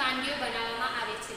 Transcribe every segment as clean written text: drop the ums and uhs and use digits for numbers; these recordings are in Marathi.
વાનગીઓ બનાવવામાં આવે છે.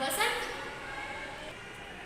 વસંત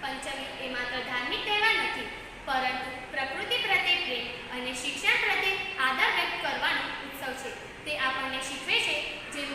પંચમી એ માત્ર ધાર્મિક તહેવાર નથી, પરંતુ પ્રકૃતિ પ્રત્યે પ્રેમ અને શિક્ષણ પ્રત્યે આદર વ્યક્ત કરવાનો ઉત્સવ છે. તે આપણને શીખવે છે જેમ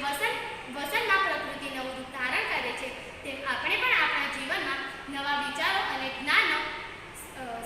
વસંતમાં પ્રકૃતિ નવું રૂપ ધારણ કરે છે, તેમ આપણે પણ આપણા જીવનમાં નવા વિચારો અને જ્ઞાનનો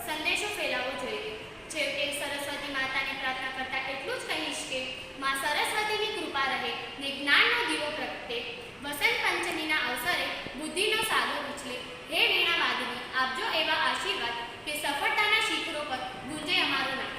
સંદેશો ફેલાવવો જોઈએ. છેવટે સરસ્વતી માતાને પ્રાર્થના કરતા એટલું જ કહીશ કે માં સરસ્વતીની કૃપા રહે ને જ્ઞાનનો દીવો પ્રગટે. વસંત પંચમીના અવસરે બુદ્ધિનો સાગર ઉછળે. હે વીણા વાદિની, આપજો એવા આશીર્વાદ કે સફળતાના શિખરો પર ગુંજે અમારું નામ.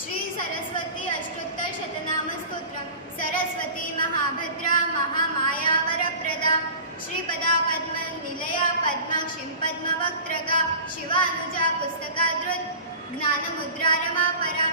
શ્રી સરસ્વતી અષ્ટોત્તર શતનામ સ્તોત્રમ. સરસ્વતી મહાભદ્રા મહામાયા વરપ્રદા શ્રીપદા પદ્મ નિલયા પદ્માક્ષિં પદ્મવક્ત્રકા શિવાનુજા પુસ્તકાદૃત જ્ઞાનમુદ્રા રમાપરા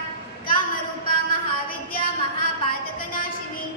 કામરૂપા મહાવિદ્યા મહાપાતકનાશિની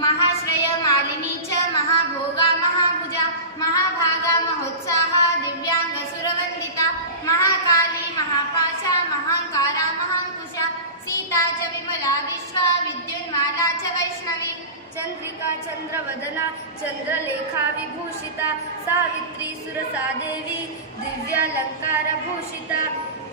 महाश्रय मालिनी च महाभोगा महाभुजा महाभागा महोत्साहा दिव्यांग सुरवंदिता महाकाली महापाशा महाकारा महांकुशा सीता च विमला विश्वा विद्युन्माला च वैष्णवी चंद्रिका चंद्रवदना चंद्रलेखा विभूषिता सावित्री सुरसा देवी दिव्यालंकार भूषिता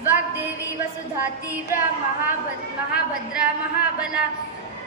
वाग्देवी वसुधा तीव्रा महाभद्रा महाबला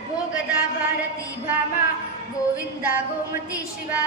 भोगदा भारती भामा गोविंदा गोमती शिवा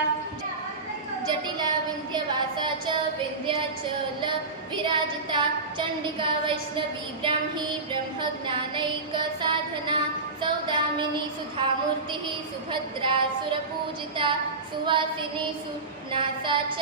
जटिला विंध्यवासा च विंध्याचल विराजिता चंडिका वैष्णवी ब्राह्मी ब्रह्मज्ञानैक साधना सौदामिनी सुधामूर्तिः सुभद्रा सुरपूजिता सुवासिनी सुनासा च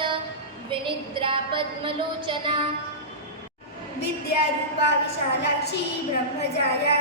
विनिद्रा पद्मलोचना विद्यारूपा विशालाक्षी ब्रह्मजाया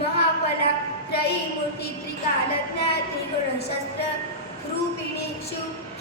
महाफला त्रयीमूर्ति त्रिकालज्ञा त्रिगुणशस्त्र रूपिणी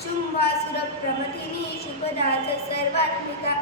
शुंभासुर प्रमथिनी शुभदा च सर्वात्मिका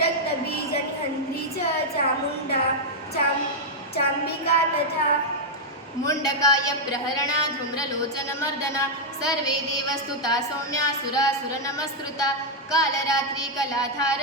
रक्तबीजनिहंत्री च चामुंडा चांबिका तथा मुंडकाय प्रहरणा धूम्रलोचन मर्दना सर्वे देवस्तुता सौम्या सुरासुर नमस्कृता कालरात्रि कलाधार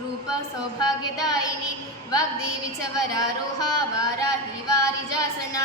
रूप सौभाग्यदायिनी वाग्देवी च वरारोहा वाराही वारिजासना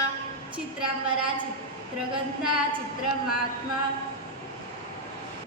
चित्रांबरा चित्रगंधा चित्रमात्मा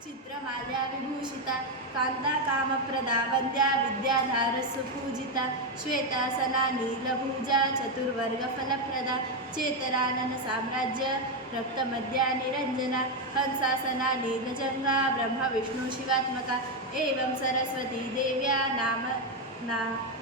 चित्रमाल्या विभूषिता कांता कामप्रदा वंद्या विद्याधार सुपूजिता श्वेतासना नीलभुजा चतुर्वर्ग फलप्रदा चेतरानन साम्राज्य रक्तमद्या निरंजना हंसासना नीलजंगा ब्रह्म विष्णु शिवात्मका एवं सरस्वती देव्या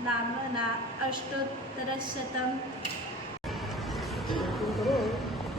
नामना अष्टोत्तरशतम्.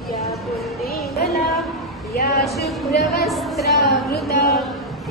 या पुण्डिमला या शुभ्रवस्त्रावृता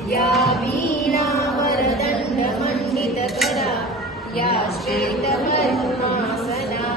या वीणावरदण्डमण्डितकरा या श्वेतपद्मासना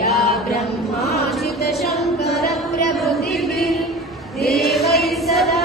या ब्रह्माच्युतशङ्करप्रभृतिभिर्देवैः सदा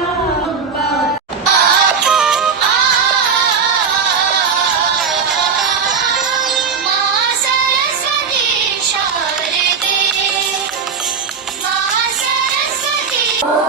Oh